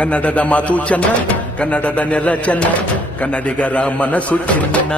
ಕನ್ನಡದ ಮಾತು ಚೆನ್ನ, ಕನ್ನಡದ ನೆಲ ಚೆನ್ನ, ಕನ್ನಡಿಗರ ಮನಸ್ಸು ಚಿನ್ನ.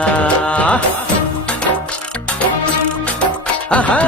ಆಹಾ,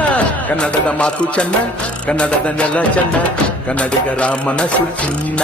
ಕನ್ನಡದ ಮಾತು ಚೆನ್ನ, ಕನ್ನಡದ ನೆಲ ಚೆನ್ನ, ಕನ್ನಡಿಗರ ಮನಸ್ಸು ಚಿನ್ನ.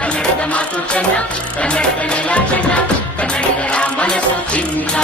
ಕನ್ನಡದ ಮಾತು ಚೆನ್ನ, ಕನ್ನಡದ ನೆಲ ಚೆನ್ನ, ಕನ್ನಡಿಗರ ಮನಸ್ಸು ಚಿನ್ನ.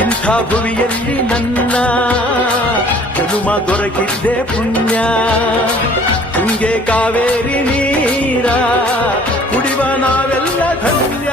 ಇಂಥ ಭುವಿಯಲ್ಲಿ ನನ್ನ ಜನುಮ ದೊರಕಿದ್ದೆ ಪುಣ್ಯ. ತುಂಗೆ ಕಾವೇರಿ ನೀರ ಕುಡಿವ ನಾವೆಲ್ಲ ಧನ್ಯ.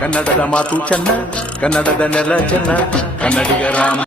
ಕನ್ನಡದ ಮಾತು ಚೆನ್ನ, ಕನ್ನಡದ ನೆಲ ಚೆನ್ನ, ಕನ್ನಡಿಗರ